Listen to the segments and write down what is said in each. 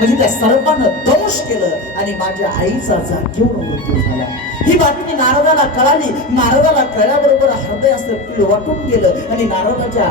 म्हणजे त्या सर्पानं दंश केलं आणि माझ्या आईचा जागेवर मृत्यू झाला. ही बातमी नारदाला कळाली. नारदाला कळल्याबरोबर हृदय असं पिळवटून गेलं आणि नारदाच्या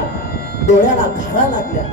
डोळ्याला धारा लागल्या.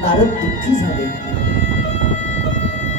नारद दुःखी झाले.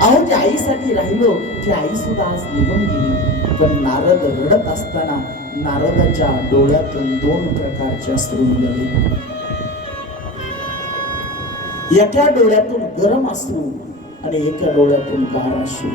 अहो, त्या आईसाठी राहिलो, ती आई सुद्धा आज निघून गेली. पण नारद रडत असताना नारदाच्या डोळ्यातून दोन प्रकारचे अश्रू निघाले. एका डोळ्यातून गरम अश्रू आणि एका डोळ्यातून गार अश्रू.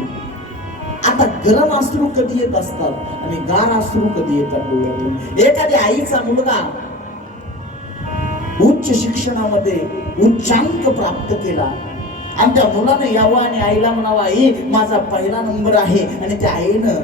आता गरम अश्रू कधी येत असतात आणि गार अश्रू कधी येतात डोळ्यातून? एखाद्या आईचा मुलगा उच्च शिक्षणामध्ये उच्चांक प्राप्त केला आणि त्या मुलानं यावं आणि आईला म्हणावा, आई माझा पहिला नंबर आहे, आणि त्या आईनं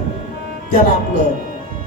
त्याला आपलं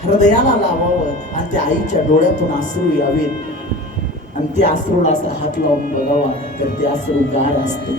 हृदयाला लावावं आणि त्या आईच्या डोळ्यातून अश्रू यावेत आणि त्या अश्रूला असा हात लावून बघावा तर ते अश्रू गार असते.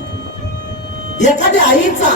एखाद्या आईचा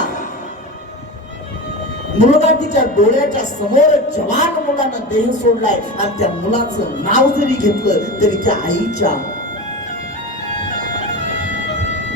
मुलगा तिच्या डोळ्याच्या समोर जवान मुलानं देह सोडलाय आणि त्या मुलाचं नाव जरी घेतलं तरी त्या आईच्या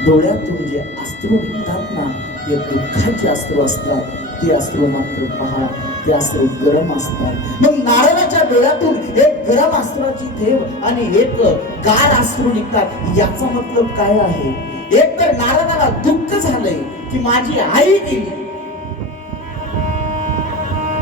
डोळ्यातून जे अश्रू निघतात ना, ते दुःखाचे अश्रू असतात. ते अश्रू मात्र पहा, ते अश्रू गरम असतात. मग नारदाच्या डोळ्यातून एक गरम अश्रूची थेंब आणि एक गार अश्रू निघतात. याचा मतलब काय आहे? एक तर नारदाला दुःख झालंय की माझी आई गेली.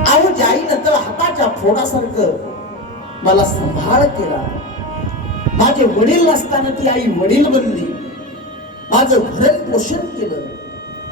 अहो, ज्या आईनं तर हाताच्या फोडासारखं मला सांभाळ केला, माझे वडील नसताना ती आई वडील बनली, माझं भरण पोषण केलं,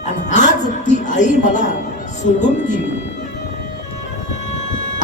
आणि आज ती आई मला सोडून गेली.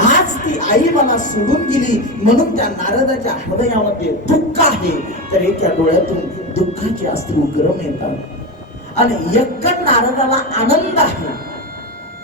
आज ती आई मला सोडून गेली म्हणून त्या नारदाच्या हृदयामध्ये दुःख आहे. तर एका डोळ्यातून दुःखाचे अश्रू गरम येतात आणि एका नारदाला आनंद आहे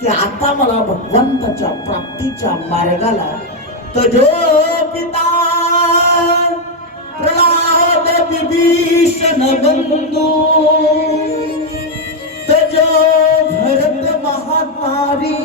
की आता मला भगवंताच्या प्राप्तीच्या मार्गाला तजो पिता प्रल्हाद विभीषण बंधू तजो भरत महातारी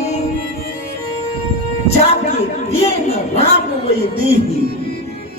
जाके प्रियन राम वै देही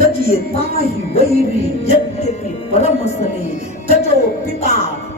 तजिये ताहि वैरी यद्यपि परमसनी तजो पिता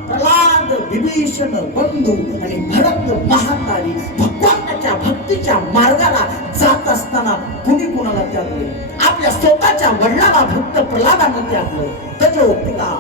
प्रल्हाद विभीषण बंधू आणि भरत महातारी. भगवंताच्या भक्तीच्या मार्गाला जात असताना कुणी कुणाला त्यागले? आपल्या स्वतःच्या वडिलाला भक्त प्रल्हादानं त्यागलं. तजो पिता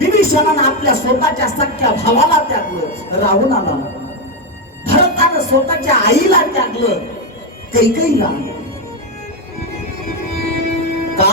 विभीषणानं आपल्या स्वतःच्या सख्या भावाला त्यागलं, रावणाला. भरतानं स्वतःच्या आईला त्यागलं, कैकेयीला. का?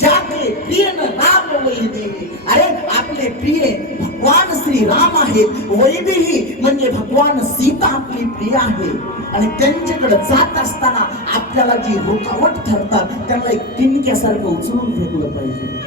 जाके प्रियन राम वैदेही. अरे आपले प्रिय भगवान श्री राम आहेत. वैदेही म्हणजे भगवान सीता आपली प्रिय आहे. आणि त्यांच्याकडे जात असताना आपल्याला जी रुकावट ठरतात त्यांना एक टिमक्यासारखं उचलून फेकलं पाहिजे.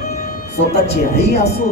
स्वतःची आई असो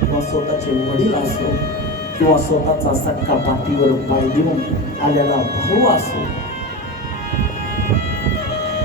किंवा स्वतःचे वडील असो किंवा स्वतःचा सख्खा पाठीवर पाय देऊन आलेला भाऊ असो.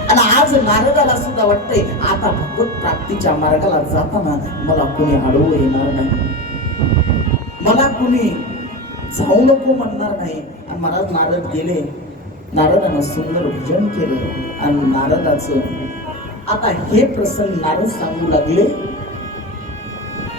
आणि आज नारदाला सुद्धा वाटतंय आता भगवत प्राप्तीच्या मार्गाला जाताना मला कोणी अडवू येणार नाही, मला कोणी जाऊ नको म्हणणार नाही. आणि महाराज नारद गेले. नारदानं सुंदर भजन केलं आणि नारदाचं आता हे प्रसंग नारद सांगू लागले.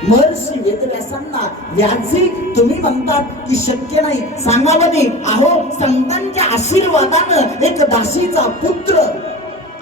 महर्षी वेदव्यासांना, व्यासजी तुम्ही म्हणतात की शक्य नाही, सांगा म्हणे. अहो, संतांच्या आशीर्वादानं एक दासीचा पुत्र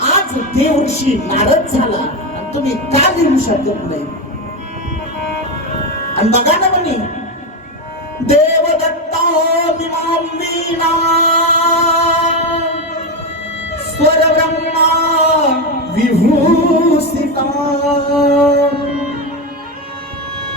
आज देवऋषी नारद झाला आणि तुम्ही का लिहू शकत नाही? आणि बघा ना म्हणे, देवदत्ता विमाम वीणा स्वर ब्रह्मा विभूषिता.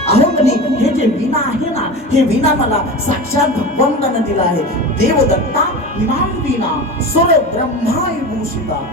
अहो म्हणे, हे जे वीणा आहे ना, हे वीणा मला साक्षात भगवंतानं दिला आहे. देवदत्ता विमाम वीणा स्वर ब्रह्मा विभूषिता.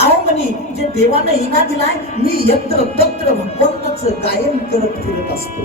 अहो म्हणे, जे देवाने इना दिलाय, मी यत्र तत्र भगवंताचं गायन करत फिरत असतो.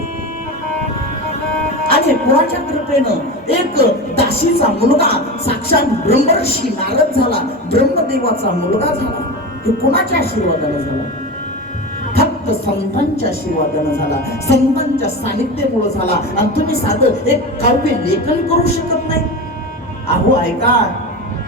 आणि कोणाच्या कृपेनं एक दासीचा मुलगा साक्षात ब्रह्मर्षी नारद झाला, ब्रह्मदेवाचा मुलगा झाला. हे कोणाच्या आशीर्वादाने झाला? फक्त संतांच्या आशीर्वादाने झाला, संतांच्या सानिध्यामुळे झाला. आणि तुम्ही साधं एक काव्य लेखन करू शकत नाही? अहो ऐका,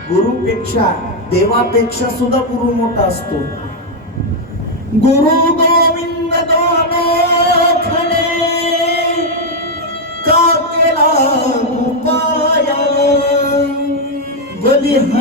गुरुपेक्षा देवापेक्षा सुद्धा गुरु मोठा असतो. गुरु गोविंद दोनों खडे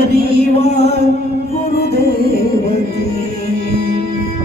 परिवार गुरुदेव की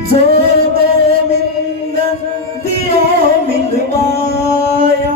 जो गोविंद दियो मिलवाया.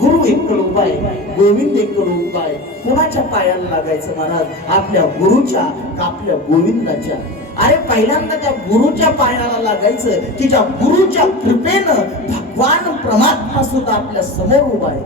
गुरु एक उपाय, गोविंद एक उपाय. कोणाच्या पायाला लागायचं महाराज? आपल्या गुरुच्या का आपल्या गोविंदाच्या? अरे पहिल्यांदा त्या गुरुच्या पायाला लागायचं की ज्या गुरुच्या कृपेनं भगवान परमात्मा सुद्धा आपल्या समोर उभा आहे.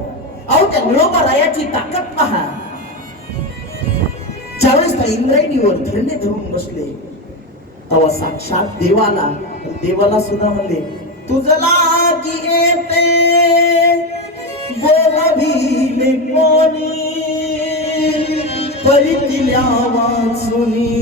अहो त्या निळोबारायाची ताकद पहा. ज्यावेळेस त्या इंद्रायणीवर धरणे धरून बसले तेव्हा साक्षात देवाला सुद्धा म्हणले, तुझला की येते बोलाविले कोणी, परितिल्या वाचुनी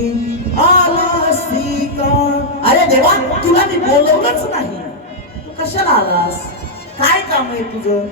आलासी का. अरे देवा, तुला मी बोलवलंच नाही, तू कशाला आलास? काय काम आहे तुझं?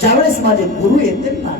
ज्यावेळेस माझे गुरु येतील ना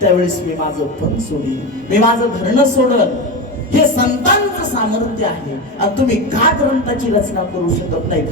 त्यावेळेस मी माझं पण सोडीन, मी माझं धरणं सोडल. हे संतांचं सामर्थ्य आहे आणि तुम्ही का ग्रंथाची रचना करू शकत नाही?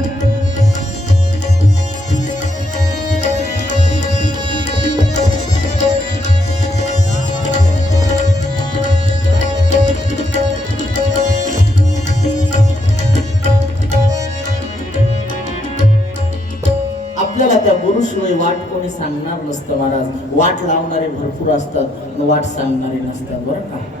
आपल्याला त्या गुरुशिवाय वाट कोणी सांगणार नसतं महाराज. वाट लावणारे भरपूर असतात, वाट सांगणारे नसतात बरं का.